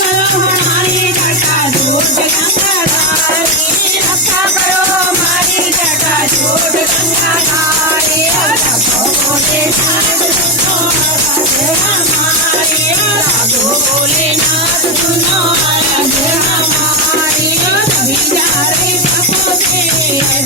करो हमारी जटा झूठ गंगाधारी रक्षा करो हमारी जटा झूठ गंगाधारी जागो भोलेनाथ सुनो अरज हमारी जागो भोलेनाथ सुनो अरज हमारी कभी जा रही पापों से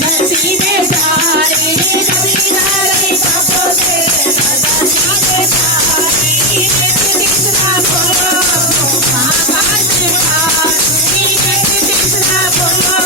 धरती में सारी कभी जा रही पापों से धरती में सारी कृष्णा बोलो महाभारत वासी कृष्णा बोलो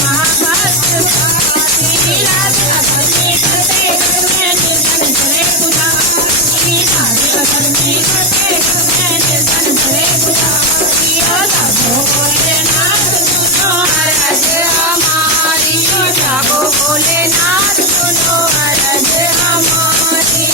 महाभारत वासी राजा धर्मी करते घर में निर्धन चले पुजारी राजा धर्मी करते घर में निर्धन चले पुजारी जागो भोलेनाथ सुनो अरज हमारी जागो भोलेनाथ सुनो अरज हमारी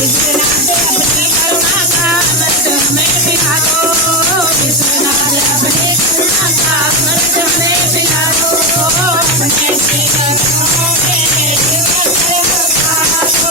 विश्वनाथ अपनी करुणा का अमृत हमें पिला दो विश्वनाथ अपनी करुणा का अमृत हमें पिला दो अपने चरणों में जीवन लगा दो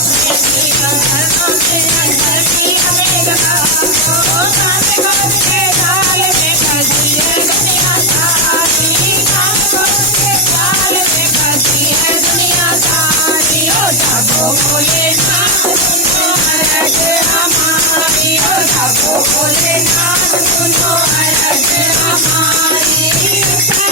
अपने चरणों से धरती हमें लगा दो कान खोल के डाल में करती है दुनिया सारी कान खोल के डाल में करती है दुनिया सारी ओ जागो भोलेनाथ सुनो अरज हमारी ओ जागो भोलेनाथ सुनो अरज हमारी रक्षा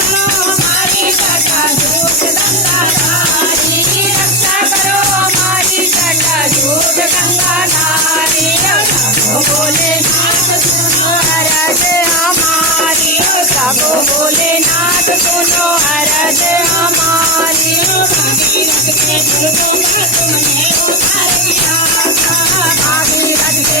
करो हमारी जटा झूठ गंगाधारी रक्षा करो हमारी जटा झूठ गंगाधारी जागो भोलेनाथ सुनो अरज हमारी जागो भोलेनाथ सुनो अरज हमारी भागीरथ के पुरखों का तुमने उद्धार किया था भागीरथ के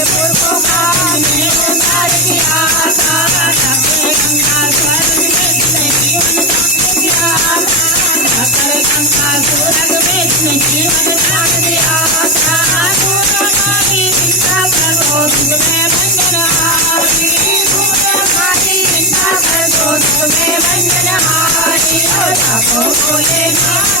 पुरखों का तुमने उद्धार किया था जाकर गंगा स्वर्ग में तुमने जीवन दान दिया था जाकर गंगा स्वर्ग में तुमने जीवन दान दिया था दूर हमारी चिंता कर दो दुख में बंधनहारी दूर हमारी चिंता कर दो दुख में बंधनहारी ओ जागो भोलेनाथ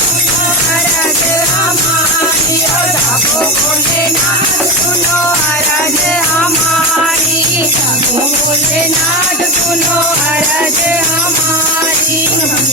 सुनो अरज हमारी ओ जागो भोलेनाथ सुनो अरज हमारी जागो भोलेनाथ सुनो अरज हमारी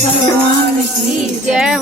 भगवान की जय।